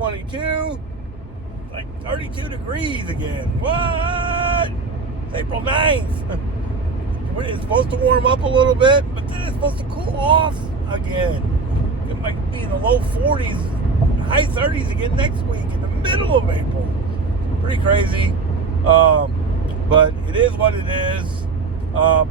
2022. Like 32 degrees again. What? It's April 9th. It's supposed to warm up a little bit, but then it's supposed to cool off again. It might be in the low 40s, high 30s again next week in the middle of April. Pretty crazy. But it is what it is.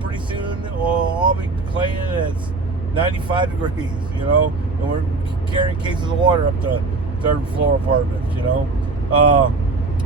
Pretty soon we'll all be claiming it's 95 degrees, and we're carrying cases of water up to third floor apartments,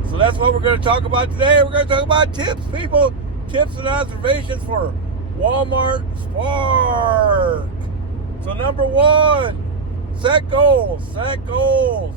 So that's what we're going to talk about today. We're going to talk about tips, people. Tips and observations for Walmart Spark. So number one, set goals. Set goals.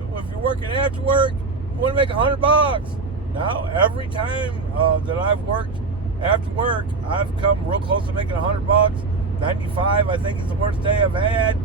If you're working after work, you want to make $100. Now, every time that I've worked after work, I've come real close to making $100. 95, I think, is the worst day I've had.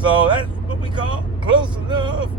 So that's what we call close enough.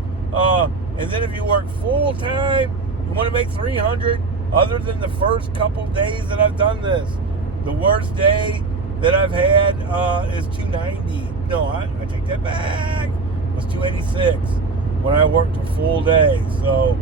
And then if you work full time, you want to make 300. Other than the first couple days that I've done this, the worst day that I've had is 290. No, I take that back. It was 286 when I worked a full day. So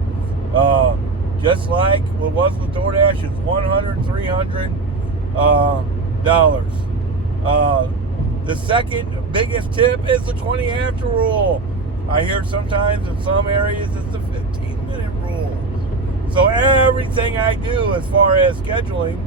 just like what was with DoorDash, it's $100, $300 The second biggest tip is the 20 after rule. I hear sometimes in some areas it's the 15-minute rule. So everything I do as far as scheduling,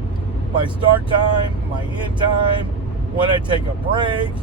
my start time, my end time, when I take a break,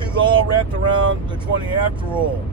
is all wrapped around the 20 after rule.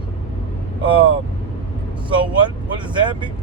So what does that mean?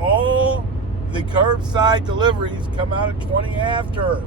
All the curbside deliveries come out at 20 after.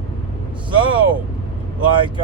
So, like,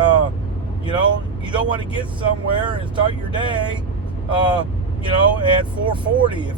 you don't want to get somewhere and start your day, at 4:40.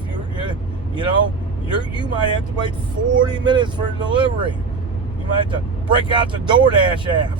If you might have to wait 40 minutes for a delivery. You might have to break out the DoorDash app.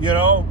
You're a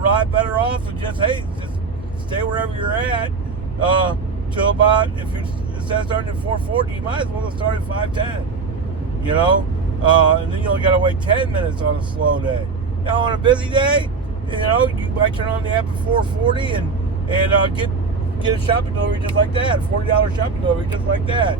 lot better off to just stay wherever you're at till about, if you instead of starting at 4:40, you might as well start at 5:10. And then you only got to wait 10 minutes on a slow day. Now on a busy day, you might turn on the app at 4:40 and get a shopping delivery just like that, $40 shopping delivery just like that.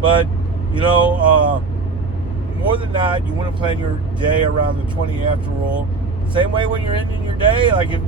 But more than not, you want to plan your day around the 20 after rule. Same way when you're ending your day, like if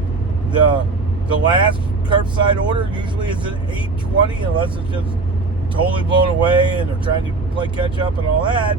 the last curbside order usually is at 8:20, unless it's just totally blown away and they're trying to play catch up and all that.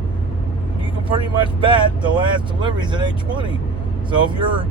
You can pretty much bet the last delivery is at 8:20. So if you're,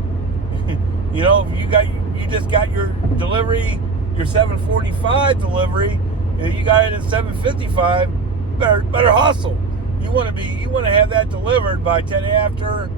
if you just got your delivery, your 7:45 delivery, and you got it at 7:55, better hustle. You want to have that delivered by 10 after,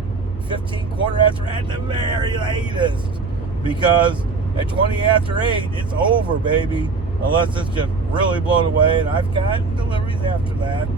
15 quarter after at the very latest, because at 20 after 8, it's over, baby, unless it's just really blown away. And I've gotten deliveries after that.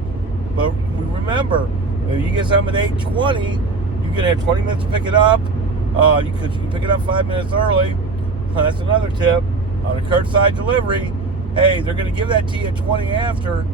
But remember, if you get something at 8:20, you can have 20 minutes to pick it up. You can pick it up 5 minutes early. That's another tip on a curbside delivery. Hey, they're going to give that to you at 20 after.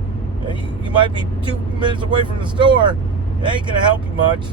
And you might be 2 minutes away from the store. It ain't going to help you much,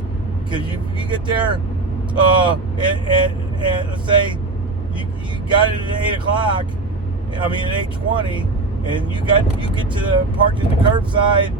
because you get there and let's say you got it at 8 o'clock. I mean at 8:20, and you get to the parked in the curbside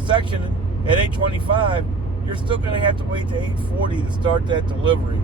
section at 8:25. You're still going to have to wait to 8:40 to start that delivery.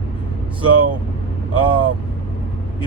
So, if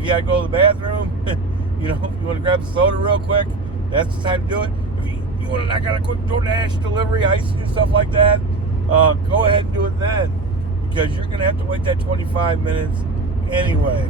you got to go to the bathroom, if you want to grab a soda real quick, that's the time to do it. If you want to knock out a quick DoorDash delivery, ice and stuff like that, go ahead and do it then, because you're going to have to wait that 25 minutes anyway.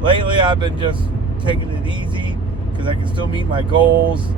Lately, I've been just taking it easy because I can still meet my goals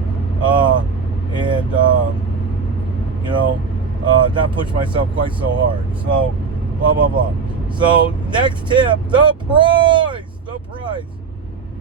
and not push myself quite so hard. So, blah, blah, blah. So, next tip, the price.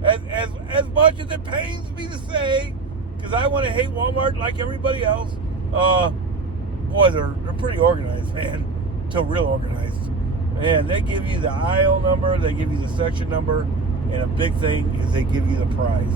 As much as it pains me to say, because I want to hate Walmart like everybody else, boy, they're pretty organized, man. Until real organized. Man, they give you the aisle number, they give you the section number, and a big thing is they give you the price.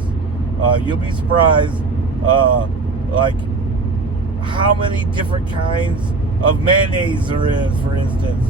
You'll be surprised, like how many different kinds of mayonnaise there is, for instance.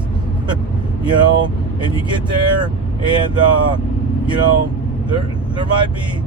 And you get there, and there might be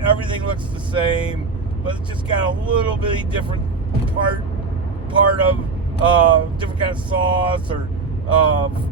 everything looks the same, but it's just got a little bitty different part of different kind of sauce, or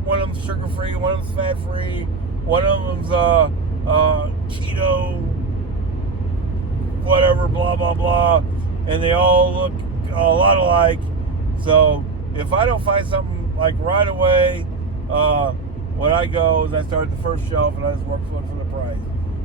one of them's sugar free, one of them's fat free, one of them's keto, whatever, blah blah blah, and they all look a lot alike. So if I don't find something like right away, when I go is I start at the first shelf and I just work for the price,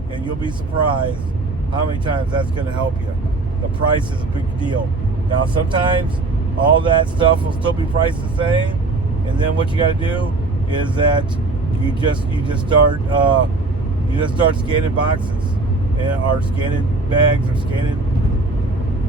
and you'll be surprised how many times that's going to help you. The price is a big deal. Now sometimes all that stuff will still be priced the same, and then what you got to do is that you just start scanning boxes, or scanning bags, or scanning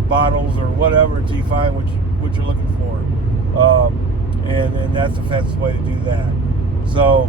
bottles, or whatever, until you find what you're looking for, and that's the fastest way to do that. So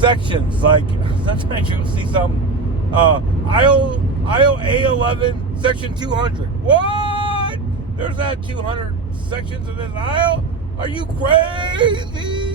sections, like sometimes you'll see something, aisle A11, section 200. What? There's not 200 sections in this aisle? Are you crazy?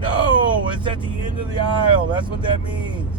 No, it's at the end of the aisle. That's what that means.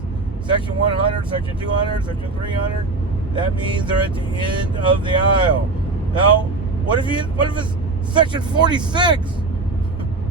Section 100, section 200, section 300. That means they're at the end of the aisle. Now, what if it's section 46?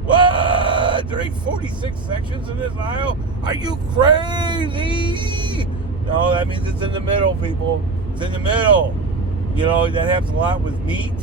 What? There ain't 46 sections in this aisle? Are you crazy? No, that means it's in the middle, people. It's in the middle. That happens a lot with meat,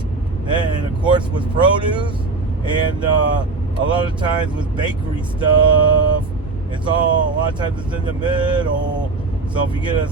and of course with produce, and a lot of times with bakery stuff. A lot of times it's in the middle. So if you get a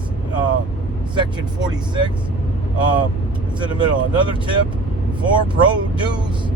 section 46, it's in the middle. Another tip for produce,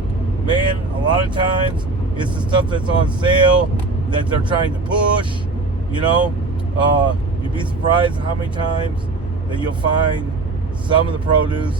man, a lot of times it's the stuff that's on sale that they're trying to push. You'd be surprised how many times that you'll find some of the produce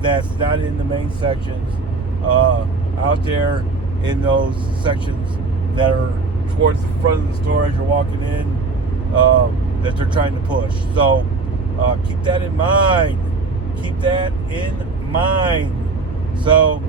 that's not in the main sections out there in those sections that are towards the front of the store as you're walking in, that they're trying to push. So keep that in mind. Keep that in mind. So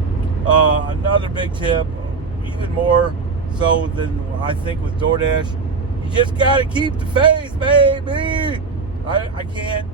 another big tip, even more so than I think with DoorDash, you just gotta keep the faith, baby. I can't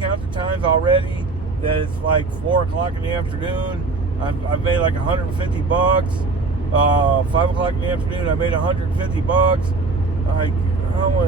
count the times already that it's like 4 o'clock in the afternoon. I've made like $150. 5 o'clock in the afternoon, I made $150. How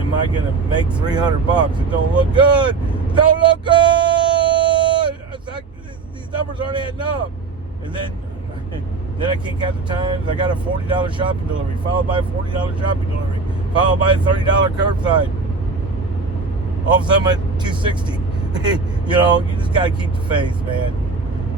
am I gonna make $300? It don't look good. It don't look good. It's like, these numbers aren't adding up. And then I can't count the times. I got a $40 shopping delivery, followed by a $40 shopping delivery, followed by a $30 curbside. All of a sudden, I'm at $260. You just got to keep the faith, man.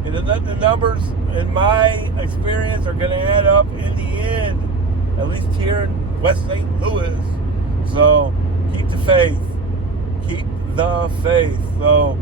And the numbers, in my experience, are going to add up in the end, at least here in West St. Louis. So keep the faith. Keep the faith. So,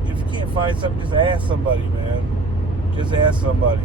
if you can't find something, just ask somebody, man. Just ask somebody.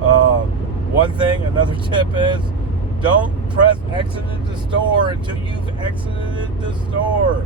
Another tip is, don't press exit the store until you've exited the store.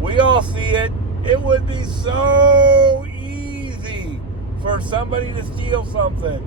We all see it. It would be so easy for somebody to steal something.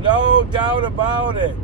No doubt about it.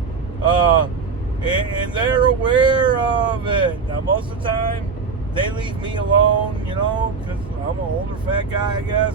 And they're aware of it. Now, most of the time, they leave me alone, because I'm an older fat guy, I guess.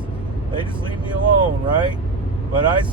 They just leave me alone, right? But I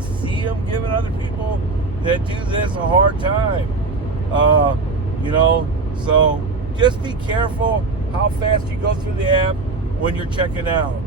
see them giving other people that do this a hard time. So just be careful how fast you go through the app when you're checking out.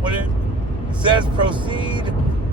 When it says proceed,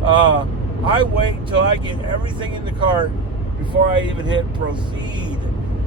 I wait until I get everything in the cart before I even hit proceed.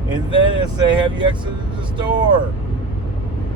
And then it say, have you exited the store?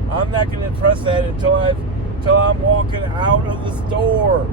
I'm not going to press that until I'm walking out of the store.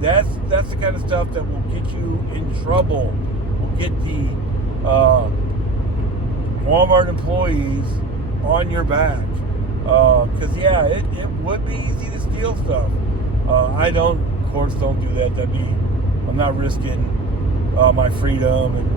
That's the kind of stuff that will get you in trouble. Will get the Walmart employees on your back. Because it would be easy to steal stuff. I don't do that. I'm not risking my freedom and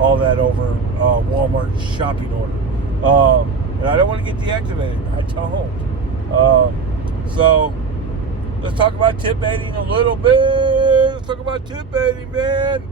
all that over Walmart shopping order. and I don't want to get deactivated. I don't. So let's talk about tip baiting a little bit. Let's talk about tip baiting, man.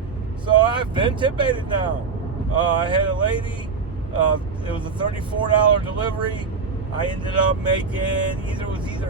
So I've been tip baited now. I had a lady. It was a $34 delivery. I ended up making either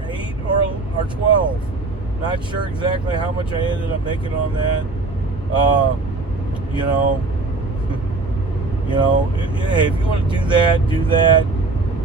8 or 12. Not sure exactly how much I ended up making on that. Hey, if you want to do that, do that.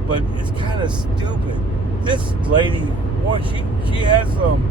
But it's kind of stupid. This lady, boy, she has some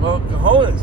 cojones.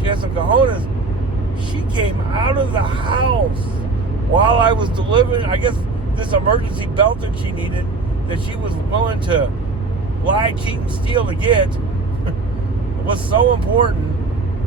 She has some cojones. She came out of the house while I was delivering, I guess, this emergency belt that she needed, that she was willing to lie, cheat, and steal to get, was so important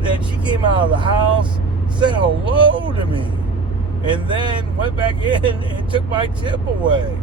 that she came out of the house, said hello to me, and then went back in and took my tip away.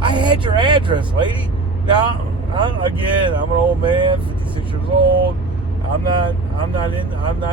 I had your address, lady. Now, I'm an old man, 56 years old. I'm not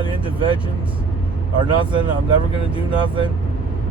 into vengeance or nothing. I'm never gonna do nothing.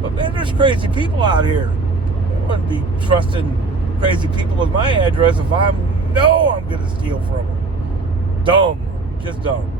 But man, there's crazy people out here. I wouldn't be trusting crazy people with my address if I'm gonna steal from them. Dumb, just dumb.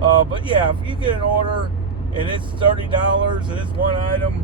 But yeah, if you get an order and it's $30 and it's one item,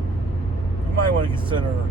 you might want to consider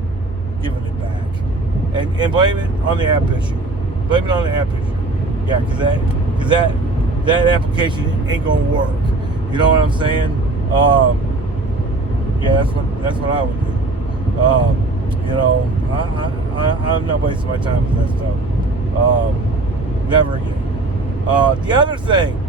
giving it back. And blame it on the app issue. Blame it on the app issue. Yeah, because that application ain't gonna work. You know what I'm saying? Yeah, that's what I would do. I'm not wasting my time with that stuff. Never again. The other thing,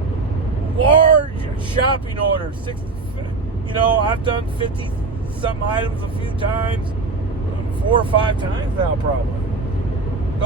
large shopping orders. I've done 50-something items a few times. 4 or 5 times now, probably. They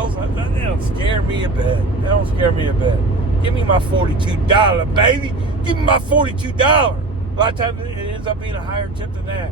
don't scare me a bit. They don't scare me a bit. Give me my $42, baby. Give me my $42. A lot of times it ends up being a higher tip than that.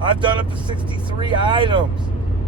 I've done up to 63 items.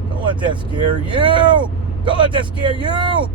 Don't let that scare you. Don't let that scare you.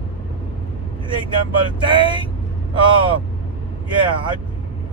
It ain't nothing but a thing. A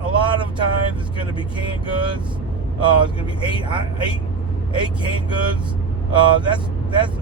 lot of times it's going to be canned goods. It's going to be eight canned goods. That's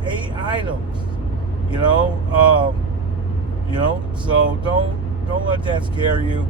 8 items. So don't let that scare you.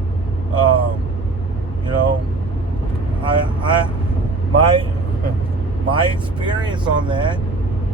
My experience on that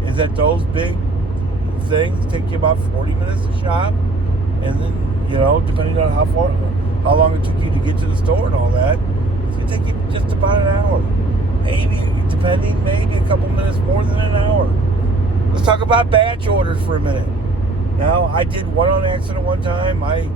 is that those big things take you about 40 minutes to shop, and then depending on how long it took you to get to the store and all that, it's gonna take you just about an hour. Maybe a couple minutes more than an hour. Let's talk about batch orders for a minute. Now, I did one on accident one time. My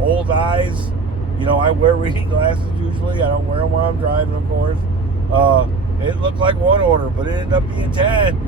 old eyes, I wear reading glasses usually. I don't wear them while I'm driving, of course. It looked like one order, but it ended up being 10.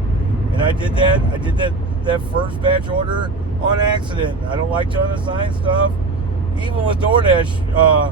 And I did that first batch order on accident. I don't like to unassign stuff. Even with DoorDash, I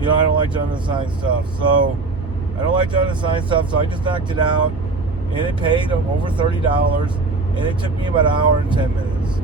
don't like to unassign stuff. So I just knocked it out, and it paid over $30, and it took me about an hour and 10 minutes.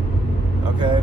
Okay?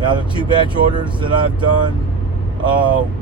Now, the 2 batch orders that I've done on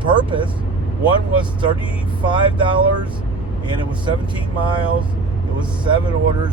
purpose, one was $35, and it was 17 miles. It was 7 orders.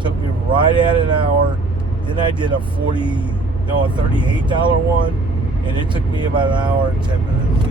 Took me right at an hour. Then I did a $38 one, and it took me about an hour and 10 minutes.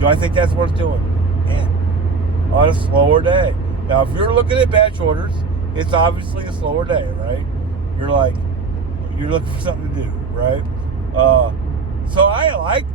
Do I think that's worth doing? Yeah. On a slower day. Now, if you're looking at batch orders, it's obviously a slower day, right? You're looking for something to do, right? So I like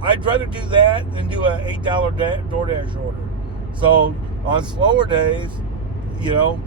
I'd rather do that than do an $8 DoorDash order. So on slower days, I'll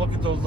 look at those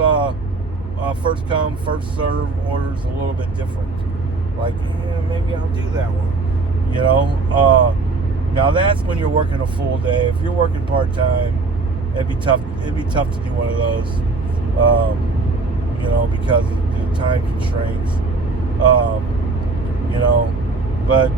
first come, first serve orders a little bit different. Like, maybe I'll do that one. Now that's when you're working a full day. If you're working part time, it'd be tough to do one of those. Because of the time constraints. But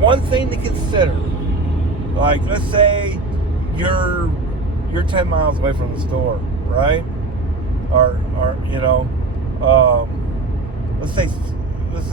one thing to consider, like, let's say you're 10 miles away from the store, right? Or let's say this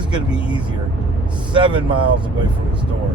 is going to be easier. 7 miles away from the store.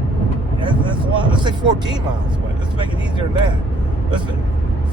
That's a lot. Let's say 14 miles away. Let's make it easier than that. Let's say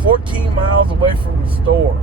14 miles away from the store.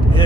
And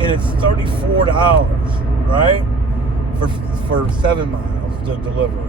it's $34, right? For 7 miles to deliver,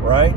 right?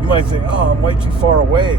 You might say, oh, I'm way too far away.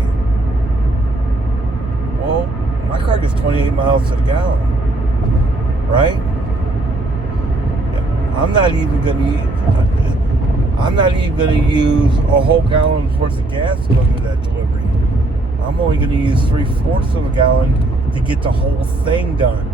Well, my car gets 28 miles to the gallon, right? I'm not even going to use a whole gallon's worth of gas to go do that delivery. I'm only going to use 3/4 of a gallon to get the whole thing done.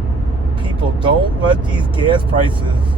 People, don't let these gas prices,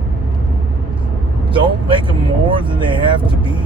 don't make them more than they have to be,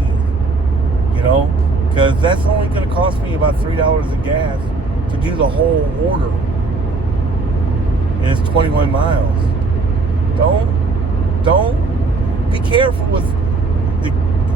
you know, because that's only going to cost me about $3 in gas to do the whole order. And it's 21 miles. Don't be careful with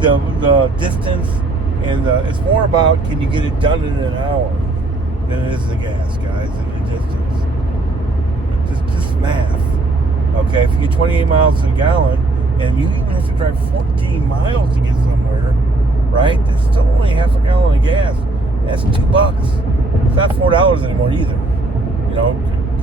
the distance, and it's more about, can you get it done in an hour than it is the gas, guys, and the distance. Just math. Okay, if you get 28 miles to the gallon and you even have to drive 14 miles to get somewhere, right? That's still only half a gallon of gas. That's $2. It's not $4 anymore either. You know,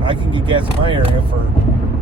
I can get gas in my area for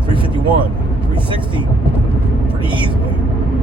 $3.51, $3.60 pretty easily,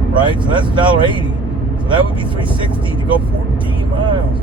right? So that's $1.80. So that would be $3.60 to go 14 miles.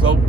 So,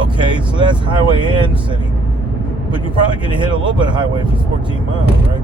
okay, so that's highway and city. But you're probably going to hit a little bit of highway if it's 14 miles, right?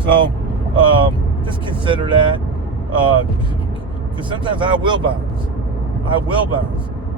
So, just consider that. Because sometimes I will bounce.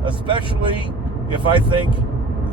Especially if I think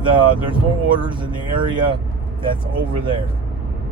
there's more orders in the area that's over there.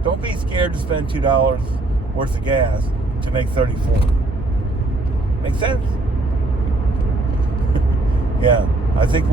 Don't be scared to spend $2 worth of gas to make 34. Make sense? Yeah, I think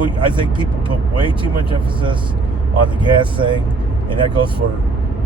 people put way too much emphasis on the gas thing, and that goes for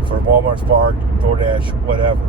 Walmart, Spark, DoorDash, whatever.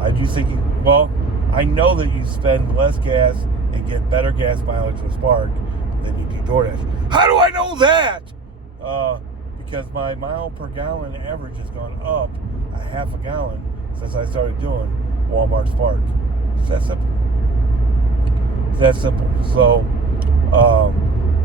I do think I know that you spend less gas and get better gas mileage with Spark than you do DoorDash. How do I know that? Because my mile per gallon average has gone up a half a gallon since I started doing Walmart Spark. It's that simple. So,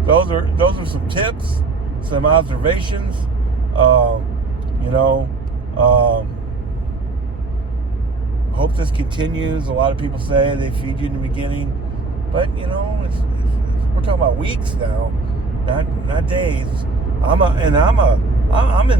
those are some tips, some observations. Hope this continues. A lot of people say they feed you in the beginning, but we're talking about weeks now, not days. I'm in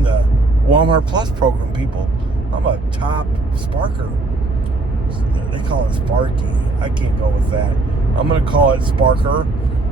the Walmart Plus program, people. I'm a top Sparker. They call it Sparky. I can't go with that. I'm going to call it Sparker.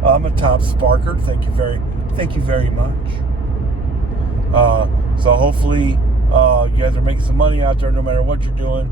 I'm a top Sparker. Thank you very much. So hopefully you guys are making some money out there no matter what you're doing.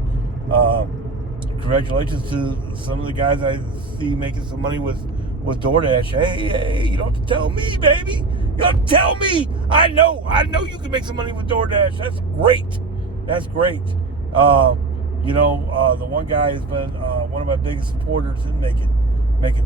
Congratulations to some of the guys I see making some money with DoorDash. Hey, you don't have to tell me, baby. You don't have to tell me. I know you can make some money with DoorDash. That's great. The one guy has been one of my biggest supporters in making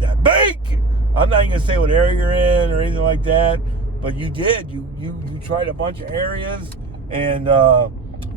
that bank. I'm not even gonna say what area you're in or anything like that, but you did. You tried a bunch of areas, and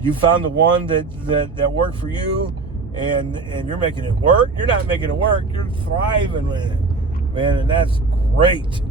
you found the one that worked for you, and you're making it work. You're not making it work. You're thriving with it, man, and that's great.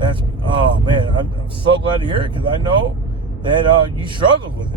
I'm so glad to hear it, because I know that you struggled with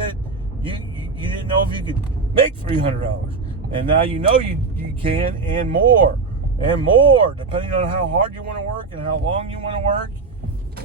it. You didn't know if you could make $300, and now you know you can, and more, depending on how hard you want to work and how long you want to work,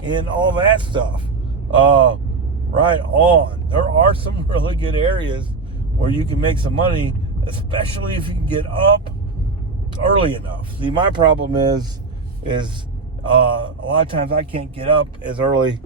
and all that stuff. Right on. There are some really good areas where you can make some money, especially if you can get up early enough. See, my problem is a lot of times I can't get up as early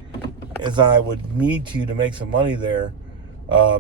as I would need to make some money there,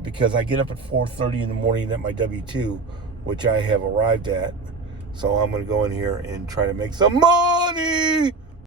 because I get up at 4:30 in the morning at my W-2, which I have arrived at. So I'm going to go in here and try to make some money.